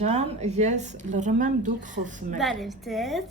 ջան, ես լռում եմ, դուք խոսում եք։ Բարև ձեզ,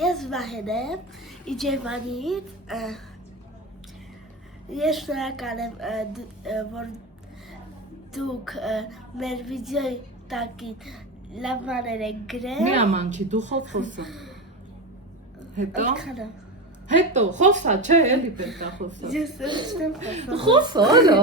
ես Վահեն եմ, Իջևանից, ես շնորհակալ եմ, որ դուք մեր վիդեոյի տակին լավ բաներ եք գրել։ Մի ամանչի, դու խոսում։ Հետո։ Այդքանը։ Հետո, խոսա, չէ, էլի պետք է խոսա։ Ես չեմ խոսում։ Խոսա, արա։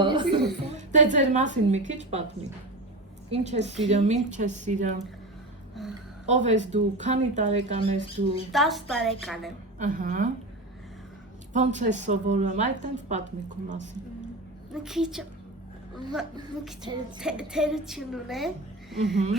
Դե ձեր մասին մի քիչ պատմի։ Ինչ ես սիրում, ինչ չես սիրում։ Ով ես դու, քանի տարեկան ես դու։ 10 տարեկան եմ։ Ահա։ Ոնց ես սովորում, այդ տենց պատմի քո մասին։ Մի քիչ թերություն ունեմ,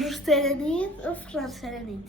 ռուսերենից ու ֆրանսերենից։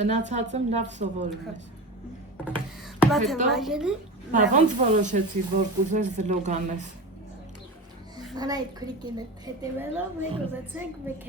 Մնացածը լավ սովորում ես։ Մաթեմատիկայի Բա ոնց որոշեցիր, որ կուզես վլոգ անես։ Վանայդ քրիկին հետևելով մենք ուզեցինք մեկ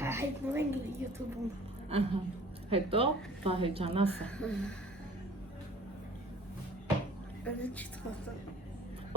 հայտնում ենք YouTube-ում։ Ահա։ Հետո Վահե ջան, ասա։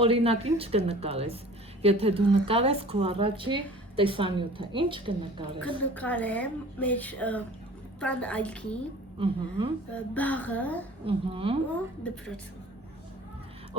Օրինակ ինչ կնկարես։ Եթե դու նկարես քո առաջի տեսանյութը, ինչ կնկարես։ Կնկարեմ մեր տան այգի, բաղը ու դպրոցը։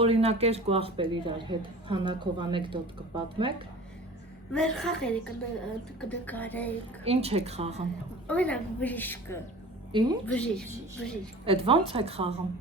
Օրինակ երկու աղբեր իրար հետ հանակով անեկդոտ կպատմեք։ Մեր խաղերը կնկարենք։ Ինչ եք խաղում։ Օրինակ բժիշկը։ Ինչ։ Բժիշկ։ Այդ ոնց եք խաղում։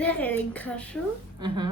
Դեղեր ենք քաշում։ Ահա։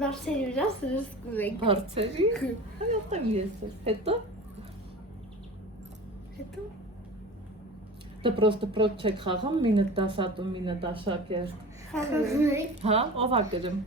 Բարձերի վրա սրսկում ենք։ Բարձերի։ Այդտեղ ես եմ։ Հետո դպրոց չեք խաղում, մինը դասատու, մինը դաշակերտ։ Խաղում ենք։ Հա, ով է գրում։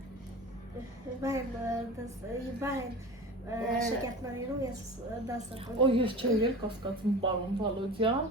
Բան շակերտներով ես դասատու։ Օ, ես չէի կասկածում, պարոն Վալոդյան,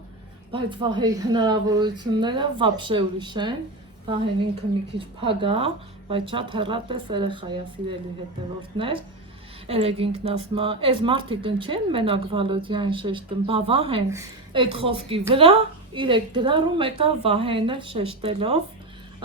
բայց Վահեի հնարավորությունները վաբշե ուրիշ են։ Վահեն ինքը մի քիչ փագ է, բայց շատ հեռատես երեխա է, սիրելի հետևորդներ։ Երեք ինքն ասում է, «Էս մարդիկ չեն մենակ Վալոդյան շեշտում, բա Վահեն, այդ խոսքի վրա իրեք գրառում եկա Վահենը շեշտելով,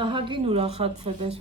ահագին ուրախացել էր։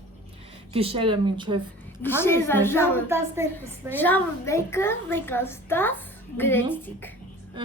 Գիշերը մինչև Գիշերվա ժամը 12-ն է։ Ժամը 1:10 գրեցիք։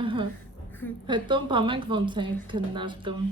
Ահա։ Հետո բամենք ոնց ենք քննարկում։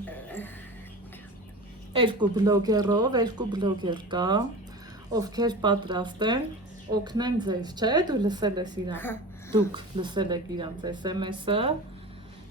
Երկու բլոգեր կա, ովքեր պատրաստ են օգնեն ձեզ, չէ՞, դու լսել ես իրան։ Դուք լսել եք իրանց SMS-ը,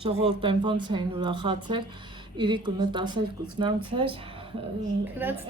ժողովուրդն ոնց էին ուրախացել, իրիկունը 12-ն անցեր,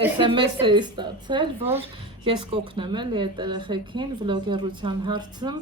SMS էի ստացել, որ ես կօգնեմ էլի այդ երեխեքին վլոգերության հարցում,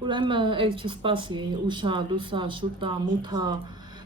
ուրեմն էլ չսպասի ուշա, լուսա, շուտա, մութա,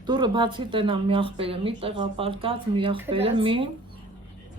դուրը բացի տենամ մի աղբերը մի տեղապարկած, մի աղբերը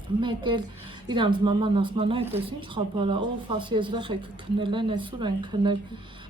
մեկ էլ իրանց մաման ասման այդ ես ինչ խաբար է, ով ասի երեխեքը քնել են, այսօր են քնել,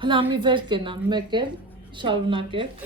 հլա մի վեր կենամ, մեկ էլ շարունակեք։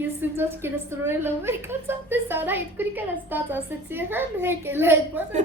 Ես ինձ կերստորելով մեկացա, տես արա այդ քրիկը ստաց ասեցի, հան հեկել այդ բանը։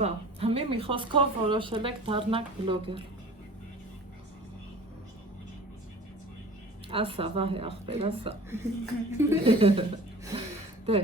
Բա, համի մի խոսքով որոշել եք դառնաք բլոգեր։ Ասա, Վահե աղբեր, ասա։ Դե։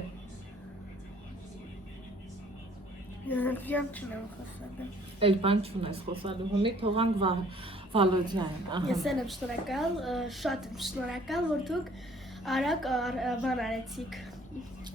ഞാൻ չունեմ խոսալու։ Էլ բան չունես խոսալու, հումի թողանք Վալոդյանին, ահա։ Ես եմ շնորհակալ, շատ եմ շնորհակալ, որ դուք արագ բան արեցիք։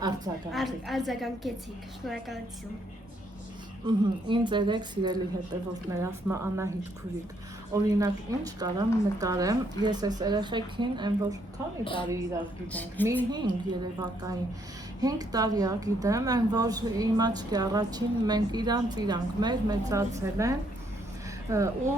Արձագանքեցիք, շնորհակալություն։ Ինձ երեք սիրելի հետևորդներ, ասում է Անահիտ քուրիկ, օրինակ ինչ կարամ նկարեմ, ես այս երեխեքին այն որ քանի տարի իրար գիտենք, մի 5 երևակային 5 տարի ա գիտեմ, այն որ իմ աչքի առաջին մենք իրանք մեր մեծացել են ու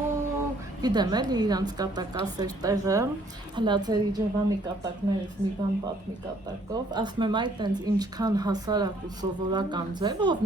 գիտեմ էլի իրանց կատակասեր տեղը, հլա ձեր Իջևանի կատակներից մի բան պատմի կատակով, ասում եմ այդ տենց ինչքան հասարակ ու սովորական ձևով,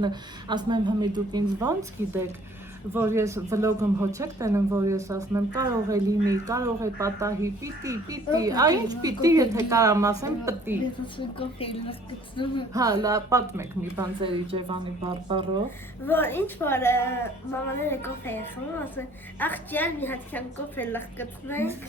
ասում եմ հմի դուք ինձ ոնց գիտեք, որ ես վլոգում հոչեք տենեմ, որ ես ասում եմ կարող է լինի, կարող է պատահի, պիտի, ինչ պիտի, եթե կարամ ասեմ պտի։ Հա, լա պատմեք մի բան ձեր Իջևանի բարբառով։ Որ ինչ որ մամաները կոֆե է խմում, ասում են, աղջյան մի հատ քան կոֆե լղկացնենք։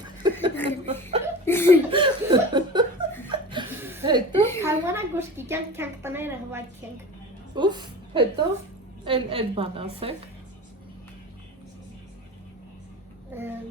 Հետո Հարմոնա գոշկի կյանք տները հվաչենք։ ուֆ, հետո այդ բան ասեք։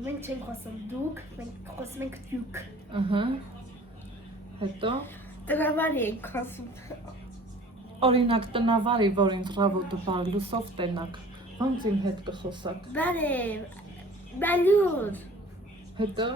մենք չենք խոսում դուք, մենք խոսում ենք դուք։ Ահա։ Հետո Տնավարի ենք խոսում։ օրինակ տնավարի, որ ինձ ռավոտը բար լուսով տենակ, ոնց իմ հետ կխոսակ։ Բարև, բալյուր։ Հետո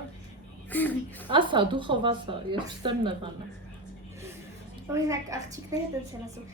ասա, դու խով ասա, ես չտեմ նեղանա։ Օրինակ աղջիկները դից են ասում,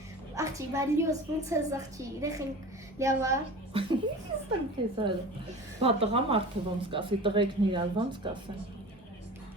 աղջի, բալյուս, ոնց ես աղջի, իրենք լյավա։ Ստեմ քեզ այլ։ Բա տղա մարդը ոնց կասի, տղեկն իրար ոնց կասեն։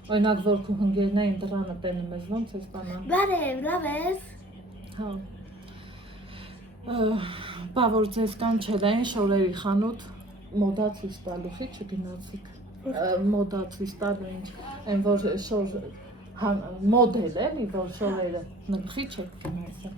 Օրինակ որ քո հնգերնային դրանը տենում ես, ոնց ես տանան։ Բարև, լավ ես։ Հա։ Բա որ ձեզ կանչել էին շորերի խանութ մոդա ցույց տալու, խի չգնացիք։ Մոդա ցույց տալու ինչ, այն որ շոր մոդել է, մի որ շորերը նկխի չեք գնացել։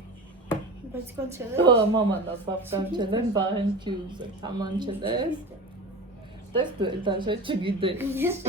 Բայց կանչել Ո մաման ասավ կանչել են, բա հեն չի ուզել, համանչել ես։ Տես դու դա չգիտես։ Ես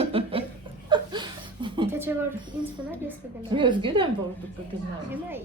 Թե չէ որ ինձ մնալ ես կգնամ։ Ես գիտեմ որ դու կգնաս։ Գնայի։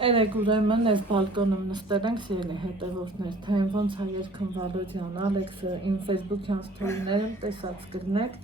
Երեք ուրեմն այս բալկոնում նստել ենք սիրելի հետևորդներ, թե ոնց է երգում Վալոդյան, Ալեքսը, իմ Facebook-յան սթորիներում տեսած կգնեք,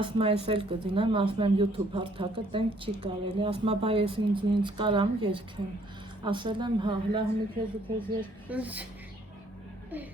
ասում ես էլ կդինեմ, ասում եմ YouTube հարթակը տենք չի կարելի, ասում բա ես ինձ կարամ երգեմ, ասել եմ հա, լավ մի քեզ երգ։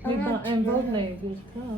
Մի բա այն որն է երգը,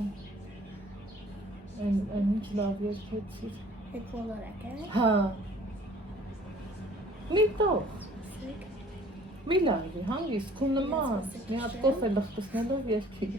այն ինչ լավ երգեցիր։ Այդ բոլորակ է։ Հա։ Մի տող։ Մի լավի, հանգիստ, քու նման, մի հատ կոֆե լխտսնելով երկի։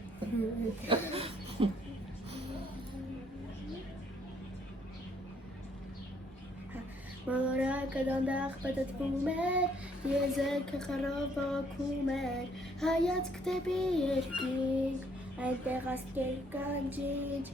Մոլորակը դանդաղ պտտվում էր, եզերքը խռով բողոքում էր, հայացք դեպի երկինք, այնտեղ ասկեր կանջիչ,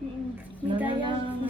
միդարյան,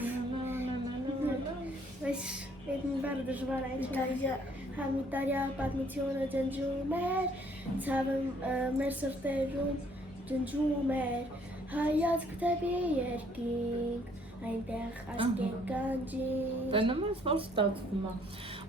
այդ մի բառը դժվար է, Համիտարյա պատմությունը ջնջում էր, ցավը մեր սրտերում ջնջում էր, հայացք դեպի երկինք, այնտեղ ասկեր կանջիչ։ Տենում ես որ ստացվում է։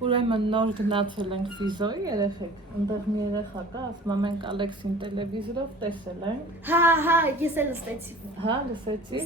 Ուրեմն նոր գնացել ենք վիզոյի երեխեք, այնտեղ մի երեխա կա, ասում եմ մենք Ալեքսին տելևիզորով տեսել ենք։ Հա, ես էլ լսեցի։ Հա, լսեցի։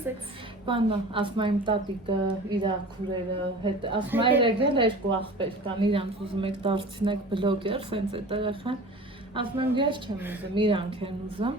Բանը, ասում եմ տատիկը, իր քուրերը հետ, ասում եմ երեքել երկու աղբեր կան, իրանք ուզում եք դարձնեք բլոգեր, սենց այդ երեխան, ասում եմ ես չեմ ուզում, իրանք են ուզում,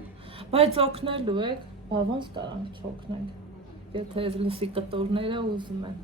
բայց օգնելու եք, բա ոնց կարանք չօգնենք, եթե այս լսի կտորները ուզում են։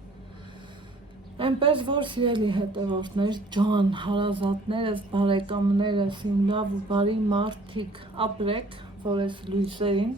Այնպես որ սիրելի հետևորդներ, ջան, հարազատներս, բարեկամներս, իմ լավ ու բարի մարդիկ, ապրեք, որ ես լույսերին,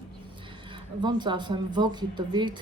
ոնց ասեմ, ոգի տվիք,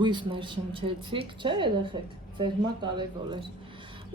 հույսներ շնչեցիք, չէ երեխեք, ձեր մա կարևոր էր։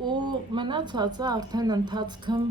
Ու մնացածը արդեն ընթացքում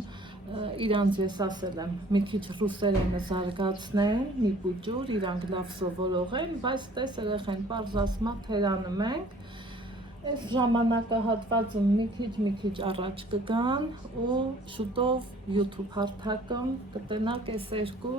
իրանց ես ասել եմ, մի քիչ ռուսերենը զարգացնեն, մի պուջուր, իրանք լավ սովորողեն, բայց տես երեխեն, պարզ ասմա թերանում ենք, այս ժամանակահատվածում մի քիչ առաջ կգան ու շուտով YouTube հարթակում կտնակ այս երկու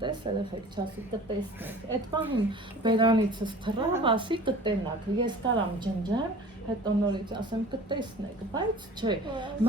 տես երեխեք չասի կտեսնեք այդ պահին բերանիցս թռավ ասի կտենակ ես կարամ ջնջեմ հետո նորից ասեմ կտեսնեք բայց չէ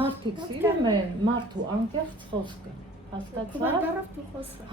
մարդիկ սիրում են մարդու անկեղծ խոսքը հասկացա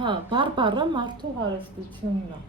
հա բարբառը մարդու հարստությունն է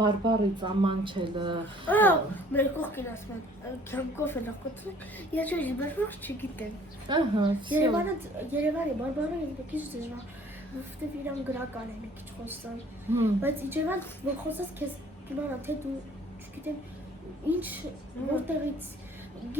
բարբարից ամանչելը մեր կողքին ասում են քամկով են ախոթում ես չէի բարբար չգիտեմ ահա Երևանի բարբարը ինքը քիչ դժվար որովհետև իրան գրական է մի քիչ խոսան բայց իջևան որ խոսած քեզ կիմանա թե դու չգիտեմ ինչ որտեղից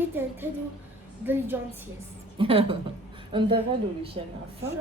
գիտեն թե դու դիլիջանցի ես ընդեղ էլ ուրիշ են ասում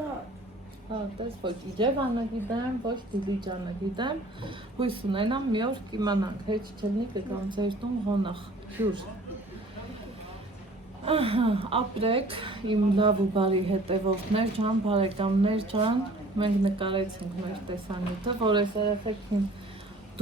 Հա, տես ոչ Իջևանը գիտեմ, ոչ Դիլիջանը գիտեմ, հույս ունենամ մի օր կիմանանք, հետ չլինի կգամ ձեր տուն ղոնախ, ջուր։ Ահա, ապրեք, իմ լավ ու բարի հետևորդներ ջան, բարեկամներ ջան, մենք նկարեցինք մեր տեսանյութը, որ այս երեխեքին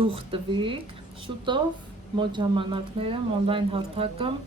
դուխ տվիք, շուտով մոտ ժամանակներում օնլայն հարթակում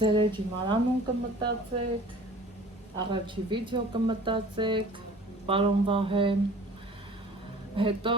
ձեր էջի մարանուն կմտածեք, առաջի վիդեո կմտածեք, Պարոն Վահե, հետո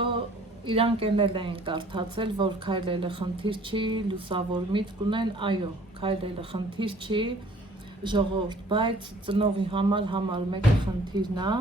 իրանք էնել էին կարդացել, որ քայլելը խնդիր չի, լուսավոր միտք ունեն, այո, քայլելը խնդիր չի, ժողովուրդ, բայց ծնողի համար մեկը խնդիրն է,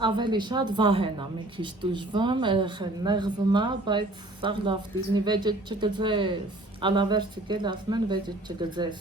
Ավելի շատ Վահենա մի քիչ դժվում, երեխեն նեղվում է, բայց սաղ լավ դիզնի վեճը չգծես, ալավերցիկ էլ ասում են վեճը չգծես,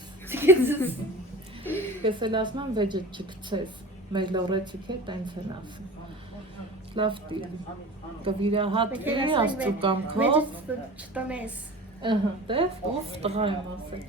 ես էլ ասում եմ վեճը չգծես, մեր լորեցիկ է տենց են ասում, լավ դիլ, կվիրահատվի աստծու կամքով, չտանես։ տես, ուվ տղա եմ ասել,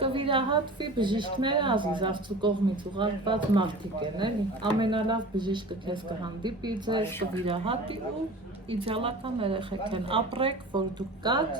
կվիրահատվի բժիշկները ազիզ աստծու կողմից ուղարկված մարդիկ են, էլի, ամենալավ բժիշկը քեզ կհանդիպի ձեզ, կվիրահատի ու իդեալական երեխեք են, ապրեք, որ դուք կաք,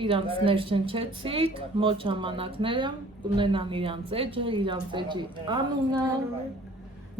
իրանց ներշնչեցիք, մոտ ժամանակները կունենան իրանց էջը, իրանց էջի անունը,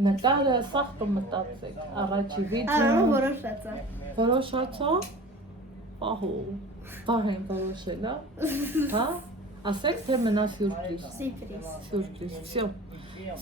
նկարը, սաղ կմտածեք, առաջի վիդեոն, որոշացա, պահո, պահեն որոշել, հա, ասեք, թե մնա սյուրպրիզ, սյուրպրիզ, վсё,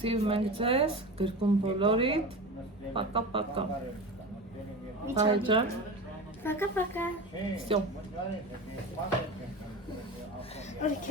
սիրում ենք ձեզ, գրկում բոլորիդ, պակա, հայջան, Пока-пока։ վсё.